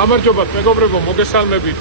გამარჯობა მეგობრებო, მოგესალმებით.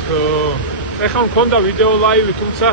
ეხლა მქონდა ვიდეო ლაივი, თუმცა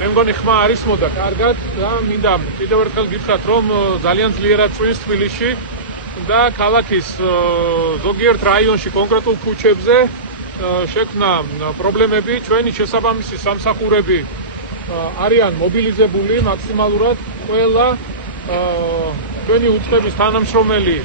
მე მგონი ხმა არ ისმოდა კარგად და მინდა კიდევ ერთხელ გითხრათ, რომ ძალიან ძლიერად წვიმს თბილისში და ქალაქის ზოგიერთ რაიონში, კონკრეტულ ქუჩებზე შექმნა პრობლემები. ჩვენი შესაბამისი სამსახურები არიან მობილიზებული მაქსიმალურად. ყველა ჩვენი უწყების თანამშრომელი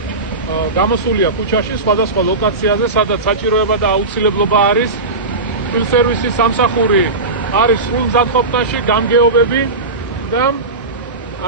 გამოსულია ქუჩაში სხვადასხვა ლოკაციაზე, სადაც საჭიროება და აუცილებლობა არის. თბილისის სერვისის სამსახური არის სრულ მზადყოფნაში, გამგეობები და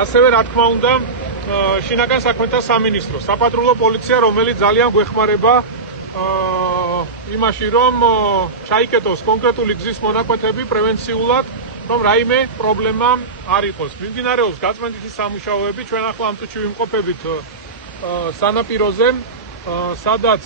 ასევე რა თქმა უნდა შინაგან საქმეთა სამინისტრო, საპატრულო პოლიცია, რომელიც ძალიან გვეხმარება იმაში, რომ ჩაიკეტოს კონკრეტული გზის მონაკვეთები პრევენციულად, რომ რაიმე პრობლემა არ იყოს. მიმდინარეობს გაწმენდითი სამუშაოები, ჩვენ ახლა ამ წუთში ვიმყოფებით სანაპიროზე, სადაც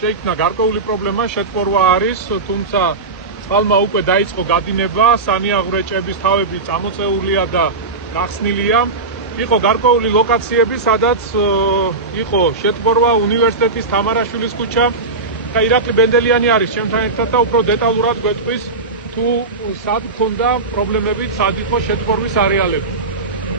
შეიქმნა გარკვეული პრობლემა, შეთბორვა არის, თუმცა წყალმა უკვე დაიწყო გადინება, სანიაღვრეჭების თავები წამოწეულია და გახსნილია. იყო გარკვეული ლოკაციები, სადაც იყო შეთბორვა, უნივერსიტეტის თამარაშვილის ქუჩა და ირაკლი ბენდელიანი არის ჩემთან ერთად და უფრო დეტალურად გვეტყვის თუ სად ქონდა პრობლემები, სად იყო შეთბორვის არეალები.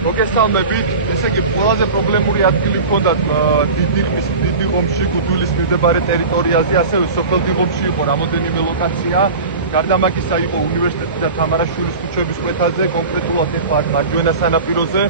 მოგესალმებით, ესე იგი ყველაზე პრობლემური ადგილი ჰქონდათ დიდიღომში, გუდულის მიმდებარე ტერიტორიაზე, ასევე სოფელ დიდიღომში იყო რამოდენიმე ლოკაცია. გარდა მაგისა იყო უნივერსიტეტის და თამარაშვილის ქუჩების კვეთაზე, კონკრეტულად ეხლა მარჯვენა სანაპიროზე,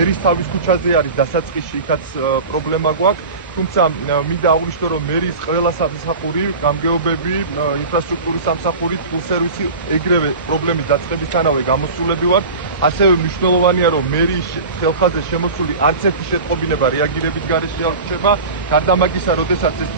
ერისთავის ქუჩაზე არის დასაწყისში, იქაც პრობლემა გვაქვს. თუმცა მინდა აღვნიშნო, რომ მერის ყველა სამსახური, გამგეობები, ინფრასტრუქტურის სამსახური, თბილისის სერვისი ეგრევე პრობლემის დაწყებისთანავე გამოსულები ვართ. ასევე მნიშვნელოვანია, რომ მერის ხელხაზე შემოსული არც ერთი შეტყობინება რეაგირებით გარეშე არ რჩება. გარდა მაგისა, როდესაც ეს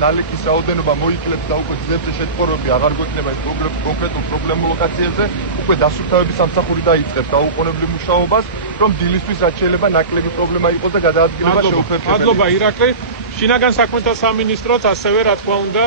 ნალექის რაოდენობა მოიკლებს და უკვე გზებზე შეტყობინებები აღარ გვექნება ეს კონკრეტულ პრობლემურ ლოკაციებზე, უკვე დასუფთავების სამსახური დაიწყებს დაუყოვნებლივ მუშაობას, რომ დილისთვის რაც შეიძლება ნაკლები პრობლემა იყოს და გადაადგილება შეუხერხებელი. მადლობა ირაკლი. შინაგან საქმეთა სამინისტროც ასევე რა თქმა უნდა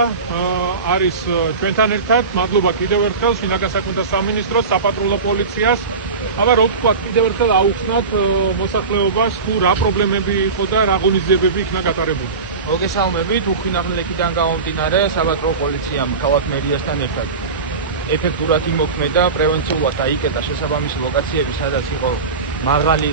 არის ჩვენთან ერთად. მადლობა კიდევ ერთხელ შინაგან საქმეთა სამინისტროს, საპატრულო პოლიციას. აბა რო ვთქვათ, კიდევ ერთხელ აუხსნათ მოსახლეობას თუ რა პრობლემები იყო და რა ღონისძიებები იქნა გატარებული. მოგესალმებით, უხინაღლეკიდან გამომდინარე, საპატრულო პოლიციამ ქალაქ მერიასთან ერთად ეფექტურად იმოქმედა, პრევენციულად დაიკეტა შესაბამისი ლოკაციები, სადაც იყო მაღალი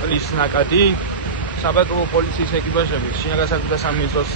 წყლის ნაკადი. საპატრულო პოლიციის ეკიპაჟები შინაგან საქმეთა სამინისტროს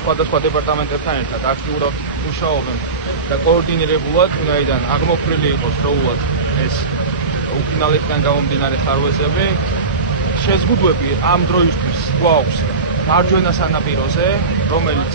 სხვადასხვა დეპარტამენტებთან ერთად აქტიურად მუშაობენ და კოორდინირებულად, ვინაიდან აღმოფხვრილი იყოს დროულად ეს უხინალეთიდან გამომდინარე ხარვეზები. შეზღუდვები ამ დროისთვის გვაქვს მარჯვენა სანაპიროზე, რომელიც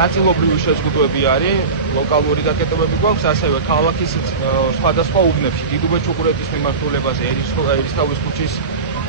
ნაწილობრივი შეზღუდვები არის, ლოკალური დაკეტებები გვაქვს, ასევე ქალაქის სხვადასხვა უბნებში, დიდუბე-ჩუღურეთის მიმართულებაზე, ერისთავის ქუჩის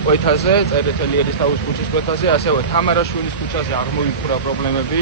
კვეთაზე, წერეთელი ერისთავის ქუჩის კვეთაზე, ასევე თამარაშვილის ქუჩაზე აღმოიფხვრა პრობლემები,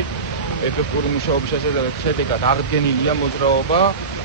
ეფექტური მუშაობის შედეგად აღდგენილია მოძრაობა,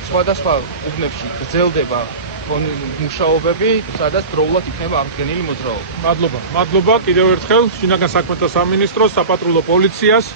სხვადასხვა უბნებში გრძელდება მუშაობები, სადაც დროულად იქნება აღდგენილი მოძრაობა. მადლობა კიდევ ერთხელ შინაგან საქმეთა სამინისტროს, საპატრულო პოლიციას.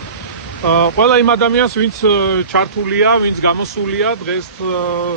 ყველა იმ ადამიანს, ვინც ჩართულია, ვინც გამოსულია დღეს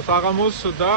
საღამოს და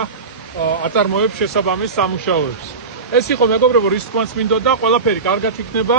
აწარმოებს შესაბამის სამუშაოებს. ეს იყო მეგობრებო, რის თქმაც მინდოდა, ყველაფერი კარგად იქნება,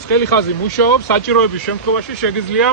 ცხელი ხაზი მუშაობს, საჭიროების შემთხვევაში შეგიძლია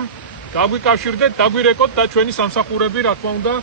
გაგვიკავშირდეთ, დაგვირეკოთ და ჩვენი სამსახურები, რა თქმა უნდა,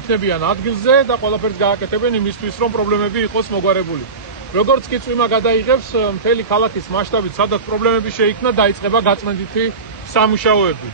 იქნებიან ადგილზე და ყველაფერს გააკეთებენ იმისთვის, რომ პრობლემები იყოს მოგვარებული. როგორც კი წვიმა გადაიღებს მთელი ქალაქის მასშტაბით, სადაც პრობლემები შეიქმნა, დაიწყება გაწმენდითი სამუშაოები.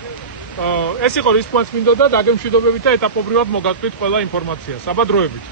ეს იყო რის თქმაც მინდოდა, დაგემშვიდობებით და ეტაპობრივად მოგაწვით ყველა ინფორმაციას. აბა დროებით.